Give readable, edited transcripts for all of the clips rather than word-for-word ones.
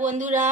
বন্ধুরা,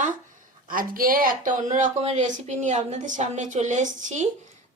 আজকে একটা অন্য রকমের রেসিপি নিয়ে আপনাদের সামনে চলে এসেছি।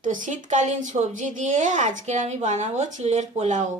তো শীতকালীন সবজি দিয়ে আজকে আমি বানাবো চিড়ের পোলাও।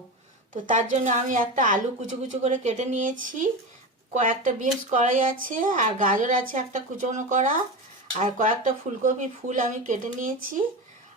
তো তার জন্য আমি একটা আলু কুচো কুচো করে কেটে নিয়েছি, কয়েকটা বিনস কড়াই আছে, আর গাজর আছে একটা কুচনো করা, আর কয়েকটা ফুলকপি ফুল আমি কেটে নিয়েছি।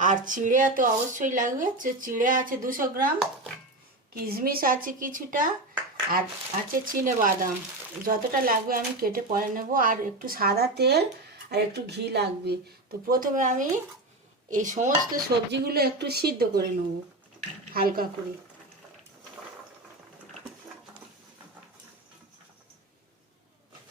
আর চিড়ে তো অবশ্যই লাগবে, চিড়ে আছে 200 গ্রাম, কিশমিশ আছে কিছুটা, আর আছে চিনে বাদাম। যতটা লাগবে আমি কেটে পরে নেব। আর একটু সাদা তেল আর একটু ঘি লাগবে। তো প্রথমে আমি এই সমস্ত সবজিগুলো একটু সিদ্ধ করে নেব হালকা করে।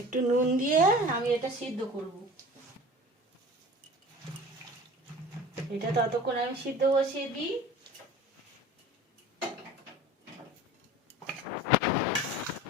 একটু নুন দিয়ে আমি এটা সিদ্ধ করব। এটা ততক্ষণ আমি সিদ্ধ বসিয়ে দিই।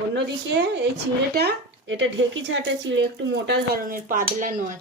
অন্যদিকে এই চিড়েটা, এটা ঢেকি ছাটা চিড়ে, একটু মোটা ধরনের, পাতলা নয়।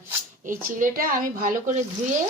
এই চিড়েটা আমি ভালো করে ধুয়ে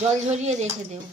জল ঝরিয়ে রেখে দেব।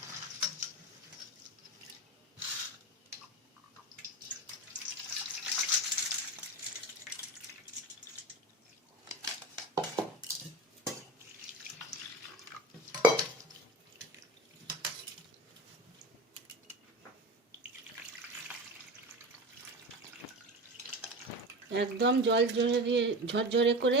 একদম জল ঝরে দিয়ে ঝরঝরে করে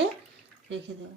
রেখে দেব।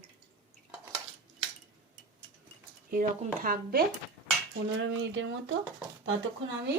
এরকম থাকবে 15 মিনিটের মতো। ততক্ষণ আমি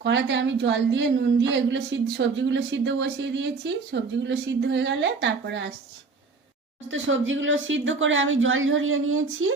কড়াতে জল দিয়ে নুন দিয়ে এগুলো সবজিগুলো সিদ্ধ বসিয়ে দিয়েছি। সবজিগুলো সিদ্ধ হয়ে গেলে তারপরে আসছি। সমস্ত সবজিগুলো সিদ্ধ করে আমি জল ঝরিয়ে নিয়েছি।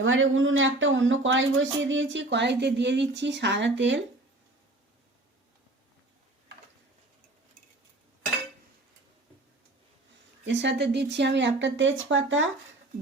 এবারে উনুনে একটা অন্য কড়াই বসিয়ে দিয়েছি। কড়াইতে দিয়ে দিচ্ছি সাদা তেল। এর সাথে দিচ্ছি আমি একটা তেজপাতা,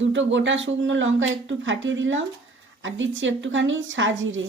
দুটো গোটা শুকনো লঙ্কা একটু ফাটিয়ে দিলাম, আর দিচ্ছি একটুখানি সাজিরে।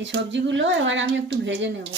এই সবজিগুলো এবার আমি একটু ভেজে নেব।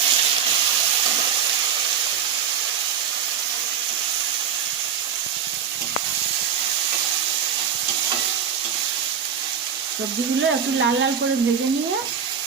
সবজিগুলো একটু লাল লাল করে ভেজে নিয়ে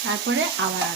তারপরে আবার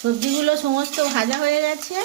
সবজিগুলো সমস্ত ভাজা হয়ে গেছে।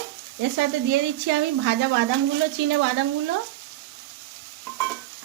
এর সাথে দিয়ে দিচ্ছি আমি ভাজা বাদামগুলো, চিনে বাদামগুলো,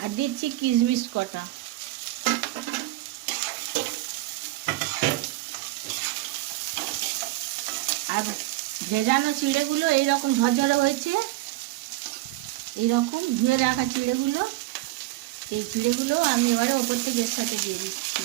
আর দিচ্ছি কিশমিশ কটা। আর ভেজানো চিড়েগুলো এইরকম ঝরঝরে হয়েছে, এইরকম ধুয়ে রাখা চিড়েগুলো, এই চিড়েগুলো আমি এবারে ওপর থেকে এর সাথে দিয়ে দিচ্ছি।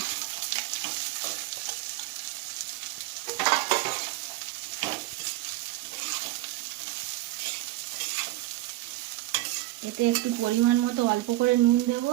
এতে একটু পরিমাণ মতো অল্প করে নুন দেব।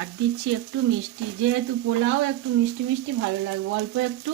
আর দিচ্ছি একটু মিষ্টি, যেহেতু পোলাও একটু মিষ্টি মিষ্টি ভালো লাগবে, অল্প একটু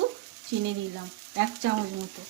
চিনি দিলাম, 1 চামচ মতো।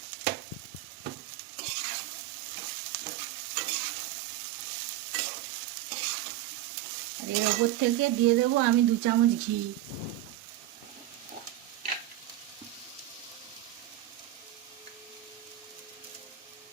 আর এর ওপর থেকে দিয়ে দেবো আমি 2 চামচ ঘি।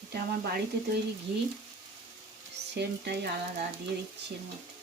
এটা আমার বাড়িতে তৈরি ঘি, সেন্টটাই আলাদা, দিয়ে দিচ্ছি এর মধ্যে।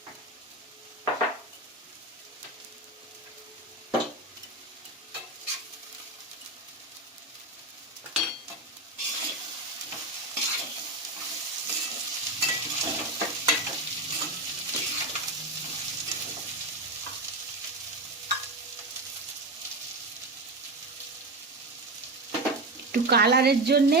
একটু কালারের জন্যে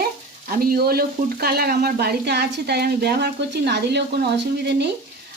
আমি ইয়েলো ফুড কালার আমার বাড়িতে আছে, তাই আমি ব্যবহার করছি, না দিলেও কোনো অসুবিধে নেই।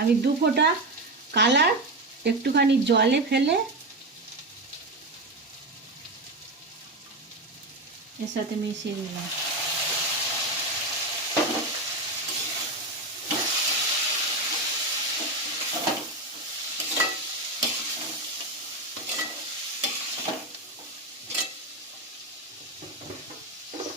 আমি 2 ফোঁটা কালার একটুখানি জলে ফেলে এর সাথে মিশিয়ে নিলাম।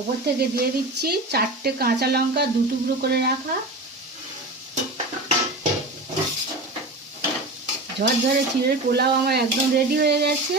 ওপর থেকে দিয়ে দিচ্ছি 4টে কাঁচা লঙ্কা 2 টুকরো করে রাখা। ঝরঝরে চিড়ের পোলাও আমার একদম রেডি হয়ে গেছে।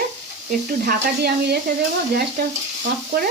একটু ঢাকা দিয়ে আমি রেখে দেবো গ্যাসটা অফ করে,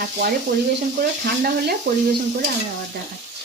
আর পরে পরিবেশন করে ঠান্ডা হলে পরিবেশন করে আমি আবার দেখাচ্ছি।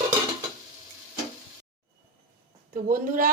তো বন্ধুরা,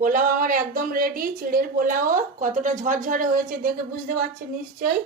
পোলাও আমার একদম রেডি। চিড়ের পোলাও কতটা ঝরঝরে হয়েছে দেখে বুঝতে পারছেন নিশ্চয়ই।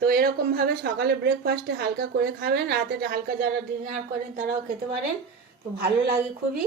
তো এরকমভাবে সকালে ব্রেকফাস্টে হালকা করে খাবেন, রাতে হালকা যারা ডিনার করেন তারাও খেতে পারেন। তো ভালো লাগে খুবই।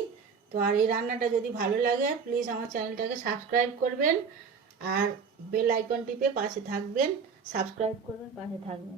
তো আর এই রান্নাটা যদি ভালো লাগে প্লিজ আমার চ্যানেলটাকে সাবস্ক্রাইব করবেন, আর বেল আইকন টিপে পাশে থাকবেন, সাবস্ক্রাইব করবেন, পাশে থাকবেন।